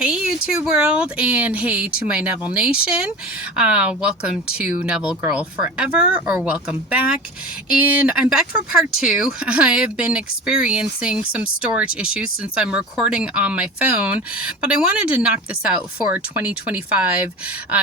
Hey YouTube world, and hey to my Neville Nation. Welcome to Neville Girl Forever, or welcome back. And I'm back for part 2. I have been experiencing some storage issues since I'm recording on my phone, but I wanted to knock this out for 2025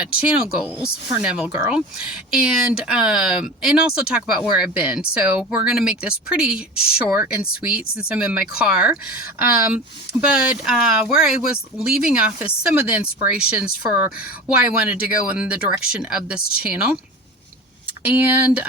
channel goals for Neville Girl, and also talk about where I've been. So we're going to make this pretty short and sweet since I'm in my car. But where I was leaving off is some of the inspirations for why I wanted to go in the direction of this channel. And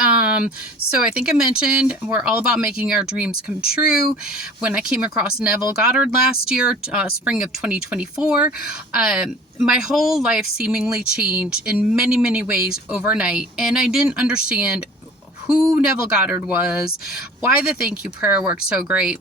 so I think I mentioned we're all about making our dreams come true. When I came across Neville Goddard last year, spring of 2024, my whole life seemingly changed in many, many ways overnight. And I didn't understand who Neville Goddard was, why the thank you prayer worked so great.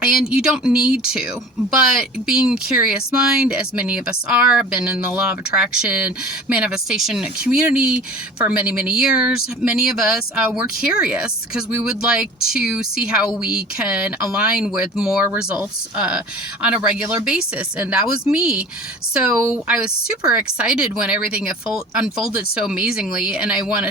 And you don't need to, but being a curious mind, as many of us are, been in the law of attraction manifestation community for many, many years. Many of us were curious because we would like to see how we can align with more results on a regular basis. And that was me. So I was super excited when everything unfolded so amazingly, and I want to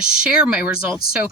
share my results. So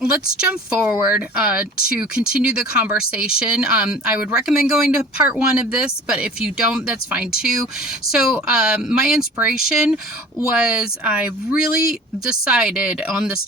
let's jump forward to continue the conversation. I would recommend going to part 1 of this, but if you don't, that's fine too. So my inspiration was, I really decided on this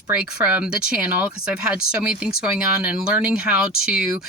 break from the channel, because I've had so many things going on, and learning how to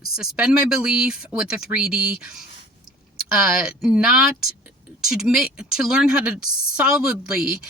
suspend my belief with the 3D, to learn how to solidly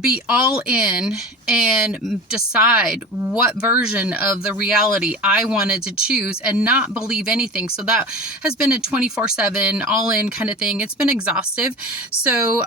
be all in and decide what version of the reality I wanted to choose and not believe anything. So that has been a 24/7 all in kind of thing. It's been exhaustive. So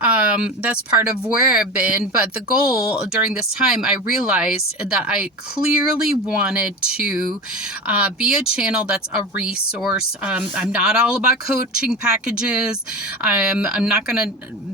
that's part of where I've been. But the goal during this time, I realized that I clearly wanted to be a channel that's a resource. I'm not all about coaching packages. I'm not going to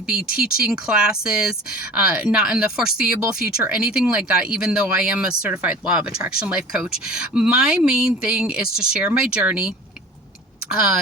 be teaching classes, not in the foreseeable future, anything like that, even though I am a certified law of attraction life coach. My main thing is to share my journey,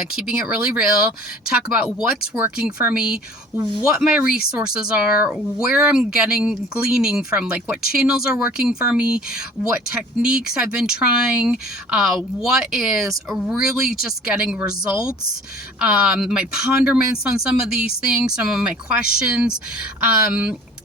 keeping it really real, talk about what's working for me, what my resources are, where I'm gleaning from, like what channels are working for me, what techniques I've been trying, what is really just getting results, my ponderments on some of these things, some of my questions.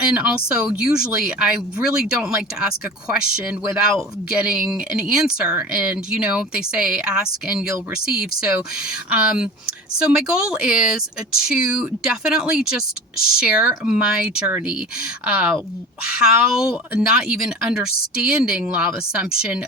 And also, usually I really don't like to ask a question without getting an answer. And, they say ask and you'll receive. So my goal is to definitely just share my journey, how not even understanding law of assumption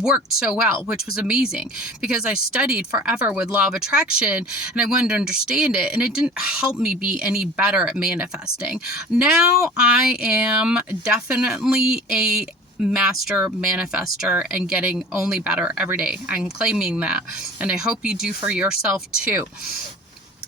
worked so well, which was amazing, because I studied forever with law of attraction and I wanted to understand it, and it didn't help me be any better at manifesting. Now I am definitely a master manifester and getting only better every day. I'm claiming that, and I hope you do for yourself too,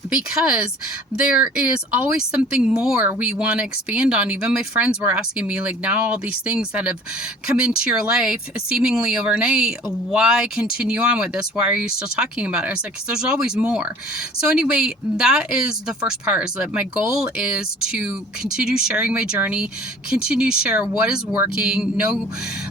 because there is always something more we want to expand on. Even my friends were asking me, like, now all these things that have come into your life seemingly overnight, why continue on with this? Why are you still talking about it? I was like, 'cause there's always more. So anyway, that is the first part, is that my goal is to continue sharing my journey, continue to share what is working, no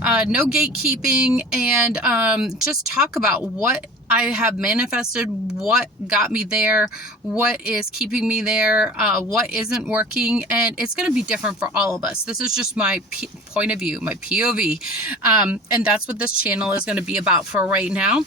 gatekeeping, and just talk about what I have manifested, what got me there, what is keeping me there, what isn't working. And it's going to be different for all of us. This is just my point of view, my POV. And that's what this channel is going to be about for right now.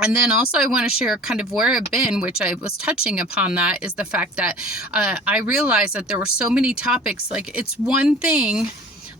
And then also I want to share kind of where I've been, which I was touching upon. That is the fact that I realized that there were so many topics. Like, it's one thing,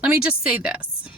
let me just say this.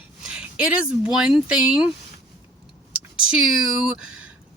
It is one thing to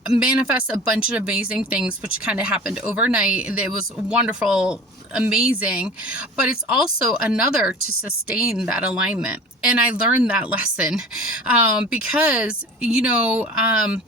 manifest a bunch of amazing things, which kind of happened overnight. It was wonderful, amazing, but it's also another to sustain that alignment. And I learned that lesson because, and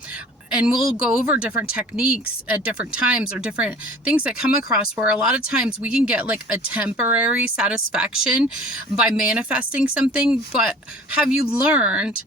we'll go over different techniques at different times, or different things that come across, where a lot of times we can get like a temporary satisfaction by manifesting something. But have you learned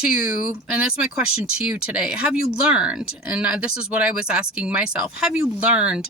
and that's my question to you today, have you learned, and this is what I was asking myself, have you learned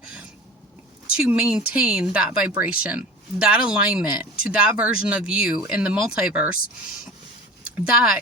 to maintain that vibration, that alignment to that version of you in the multiverse that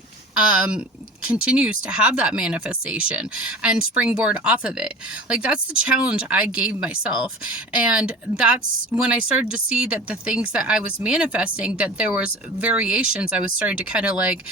continues to have that manifestation and springboard off of it. Like, that's the challenge I gave myself. And that's when I started to see that the things that I was manifesting, that there was variations. I was starting to kind of like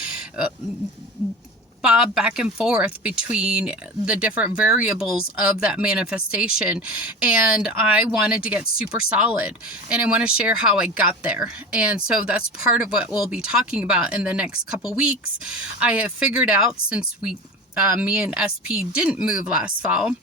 bob back and forth between the different variables of that manifestation. And I wanted to get super solid, and I want to share how I got there. And so that's part of what we'll be talking about in the next couple weeks. I have figured out, since me and SP didn't move last fall,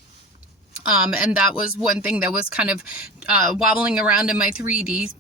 and that was one thing that was kind of wobbling around in my 3D.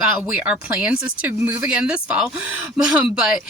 Our plans is to move again this fall, but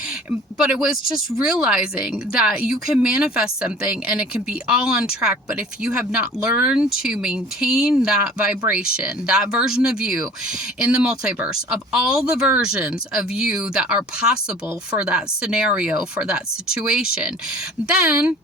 it was just realizing that you can manifest something and it can be all on track, but if you have not learned to maintain that vibration, that version of you in the multiverse, of all the versions of you that are possible for that scenario, for that situation, then,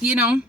you know,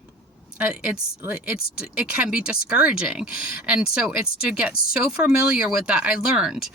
it can be discouraging. And so it's to get so familiar with that. I learned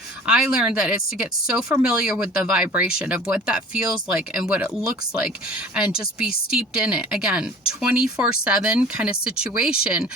that it's to get so familiar with the vibration of what that feels like and what it looks like, and just be steeped in it. Again, 24/7 kind of situation,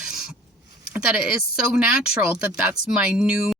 that it is so natural that that's my new